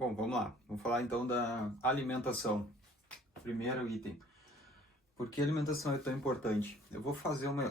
Bom, vamos lá. Vamos falar então da alimentação. Primeiro item. Por que a alimentação é tão importante? Eu vou fazer uma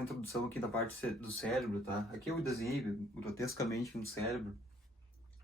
introdução aqui da parte do cérebro, tá? Aqui eu desenhei grotescamente um cérebro.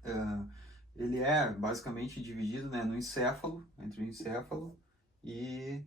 Ah, ele é basicamente dividido, né, no encéfalo, entre o encéfalo e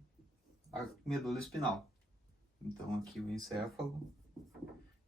a medula espinal. Então aqui o encéfalo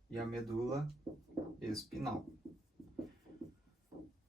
e a medula espinal.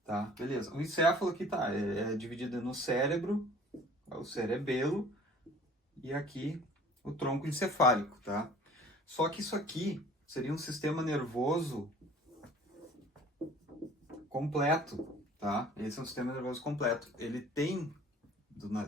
Tá, beleza. O encéfalo aqui tá, é dividido no cérebro, o cerebelo, e aqui o tronco encefálico, tá? Só que isso aqui seria um sistema nervoso completo, tá? Esse é um sistema nervoso completo. Ele tem,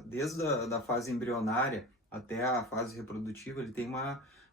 desde a da fase embrionária até a fase reprodutiva, ele tem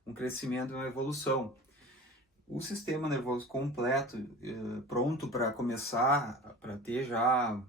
um crescimento e uma evolução. O sistema nervoso completo, pronto para começar, para ter já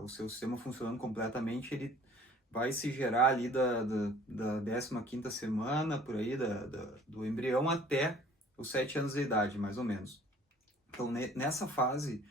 o seu sistema funcionando completamente, ele vai se gerar ali da 15ª semana, por aí, do embrião até os 7 anos de idade, mais ou menos. Então, nessa fase,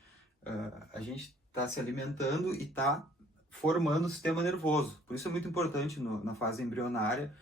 a gente está se alimentando e está formando o sistema nervoso. Por isso é muito importante na fase embrionária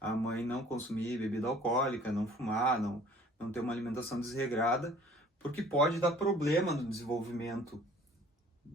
a mãe não consumir bebida alcoólica, não fumar, não ter uma alimentação desregrada, porque pode dar problema no desenvolvimento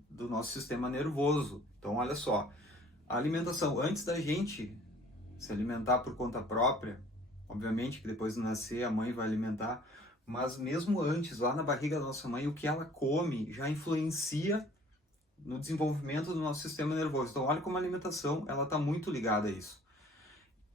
do nosso sistema nervoso. Então, olha só, a alimentação, antes da gente se alimentar por conta própria, obviamente que depois de nascer a mãe vai alimentar, mas mesmo antes, lá na barriga da nossa mãe, o que ela come já influencia no desenvolvimento do nosso sistema nervoso. Então, olha como a alimentação ela está muito ligada a isso.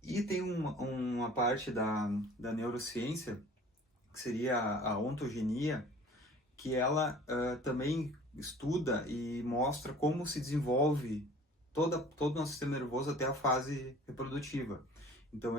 E tem uma parte da neurociência, que seria a ontogenia, que ela também estuda e mostra como se desenvolve todo o nosso sistema nervoso até a fase reprodutiva. Então,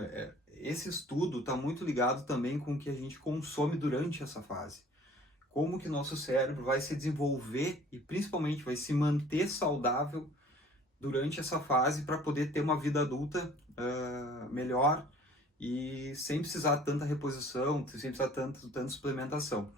esse estudo está muito ligado também com o que a gente consome durante essa fase. Como que nosso cérebro vai se desenvolver e principalmente vai se manter saudável durante essa fase para poder ter uma vida adulta melhor e sem precisar tanta reposição, sem precisar tanta suplementação.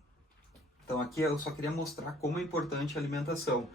Então aqui eu só queria mostrar como é importante a alimentação.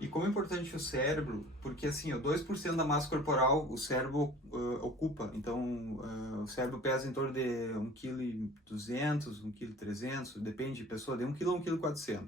E como é importante o cérebro, porque assim, 2% da massa corporal o cérebro ocupa. Então o cérebro pesa em torno de 1,2 kg, 1,3 kg, depende de pessoa, de 1 kg a 1,4 kg.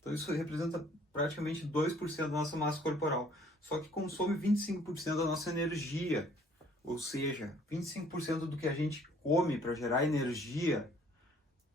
Então isso representa praticamente 2% da nossa massa corporal. Só que consome 25% da nossa energia. Ou seja, 25% do que a gente come para gerar energia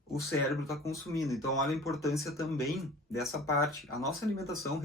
o cérebro está consumindo. Então, olha a importância também dessa parte. A nossa alimentação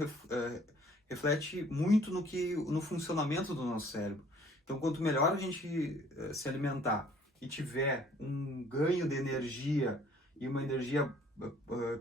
reflete muito no funcionamento do nosso cérebro. Então, quanto melhor a gente se alimentar e tiver um ganho de energia e uma energia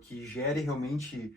que gere realmente,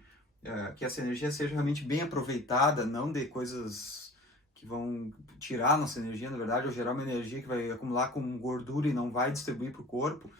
que essa energia seja realmente bem aproveitada, não de coisas que vão tirar nossa energia, na verdade, ou gerar uma energia que vai acumular como gordura e não vai distribuir para o corpo,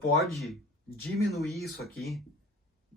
pode diminuir isso aqui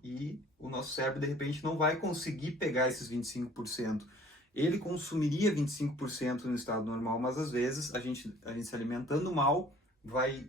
e o nosso cérebro de repente não vai conseguir pegar esses 25%. Ele consumiria 25% no estado normal, mas às vezes a gente se alimentando mal vai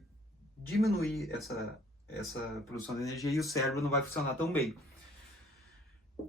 diminuir essa produção de energia e o cérebro não vai funcionar tão bem.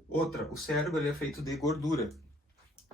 Outra, o cérebro ele é feito de gordura.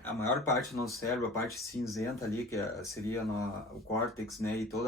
A maior parte do nosso cérebro, a parte cinzenta ali, que seria o córtex, né, e todo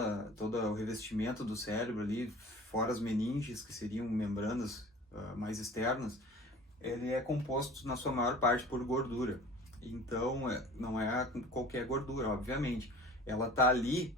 o revestimento do cérebro ali, fora as meninges, que seriam membranas mais externas, ele é composto na sua maior parte por gordura. Então, não é qualquer gordura, obviamente. Ela está ali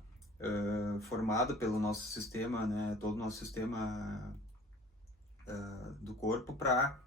formada pelo nosso sistema, né, todo o nosso sistema do corpo para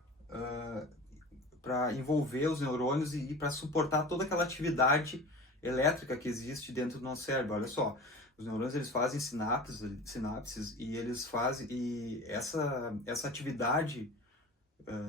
envolver os neurônios e para suportar toda aquela atividade elétrica que existe dentro do nosso cérebro. Olha só, os neurônios eles fazem sinapses e eles fazem essa atividade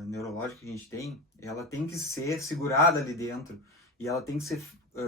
neurológica que a gente tem, ela tem que ser segurada ali dentro e ela tem que ser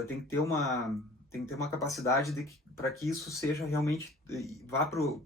tem que ter uma capacidade para que isso seja realmente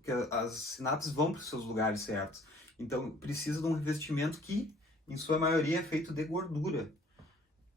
que as sinapses vão para os seus lugares certos. Então precisa de um revestimento que em sua maioria é feito de gordura.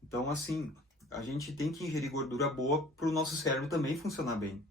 Então, assim, a gente tem que ingerir gordura boa para o nosso cérebro também funcionar bem.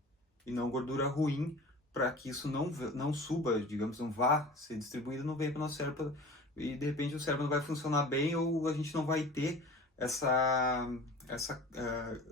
E não gordura ruim para que isso não suba, digamos, não vá ser distribuído, não venha para o nosso cérebro e de repente o cérebro não vai funcionar bem ou a gente não vai ter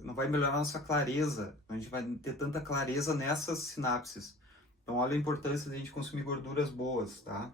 não vai melhorar a nossa clareza, a gente vai ter tanta clareza nessas sinapses. Então olha a importância de a gente consumir gorduras boas, tá?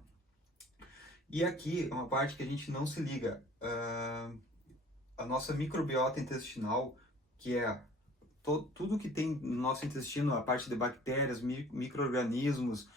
E aqui uma parte que a gente não se liga, a nossa microbiota intestinal, que é tudo que tem no nosso intestino, a parte de bactérias, micro-organismos,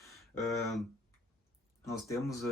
nós temos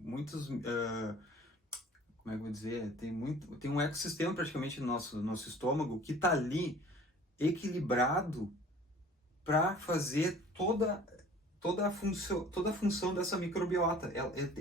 muitos, como é que eu vou dizer, tem um ecossistema praticamente no nosso estômago que está ali equilibrado para fazer toda a função dessa microbiota.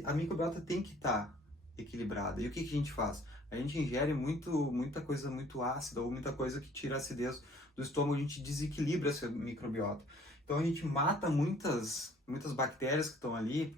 A microbiota tem que estar equilibrada. E o que a gente faz? A gente ingere muita coisa muito ácida ou muita coisa que tira a acidez do estômago, a gente desequilibra essa microbiota. Então a gente mata muitas bactérias que estão ali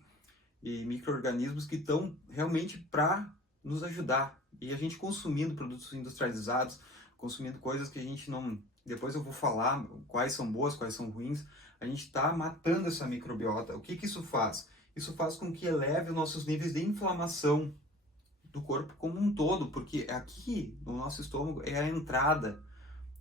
e micro-organismos que estão realmente para nos ajudar. E a gente consumindo produtos industrializados, consumindo coisas que a gente não... Depois eu vou falar quais são boas, quais são ruins. A gente está matando essa microbiota. O que isso faz? Isso faz com que eleve os nossos níveis de inflamação do corpo como um todo, porque aqui no nosso estômago é a entrada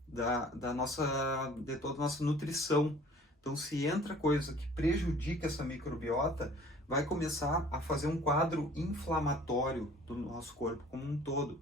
de toda a nossa nutrição. Então, se entra coisa que prejudica essa microbiota, vai começar a fazer um quadro inflamatório do nosso corpo como um todo.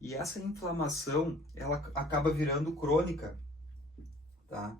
E essa inflamação, ela acaba virando crônica, tá?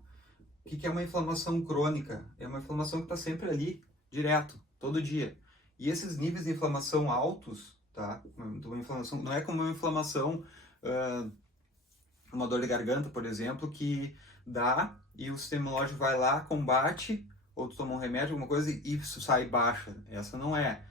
O que é uma inflamação crônica? É uma inflamação que está sempre ali, direto, todo dia. E esses níveis de inflamação altos, tá? Uma inflamação, não é como uma inflamação, uma dor de garganta, por exemplo, que dá e o sistema imunológico vai lá, combate, ou tu toma um remédio, alguma coisa, e sai baixa. Essa não é.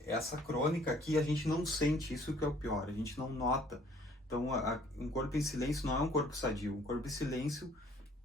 Essa crônica aqui a gente não sente, isso que é o pior, a gente não nota. Então, um corpo em silêncio não é um corpo sadio. Um corpo em silêncio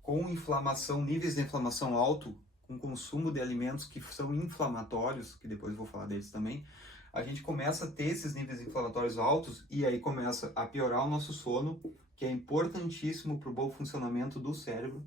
com inflamação, níveis de inflamação alto, com consumo de alimentos que são inflamatórios, que depois eu vou falar deles também, a gente começa a ter esses níveis inflamatórios altos e aí começa a piorar o nosso sono, que é importantíssimo para o bom funcionamento do cérebro.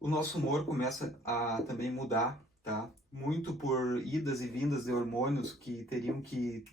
O nosso humor começa a também mudar, tá? Muito por idas e vindas de hormônios que teriam que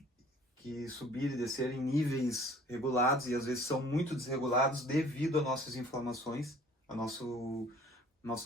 subir e descer em níveis regulados e às vezes são muito desregulados devido a nossas inflamações, a nosso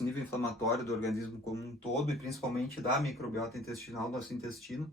nível inflamatório do organismo como um todo e principalmente da microbiota intestinal, do nosso intestino.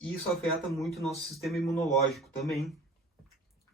E isso afeta muito o nosso sistema imunológico também.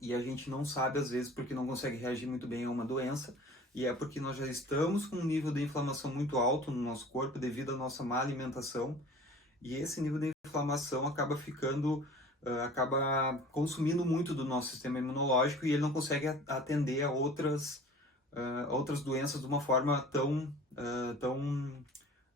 E a gente não sabe às vezes porque não consegue reagir muito bem a uma doença, e é porque nós já estamos com um nível de inflamação muito alto no nosso corpo devido à nossa má alimentação, e esse nível de inflamação acaba acaba consumindo muito do nosso sistema imunológico e ele não consegue atender a outras doenças de uma forma tão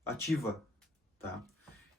ativa, tá?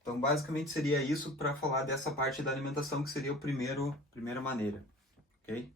Então, basicamente seria isso para falar dessa parte da alimentação, que seria a primeira maneira, ok?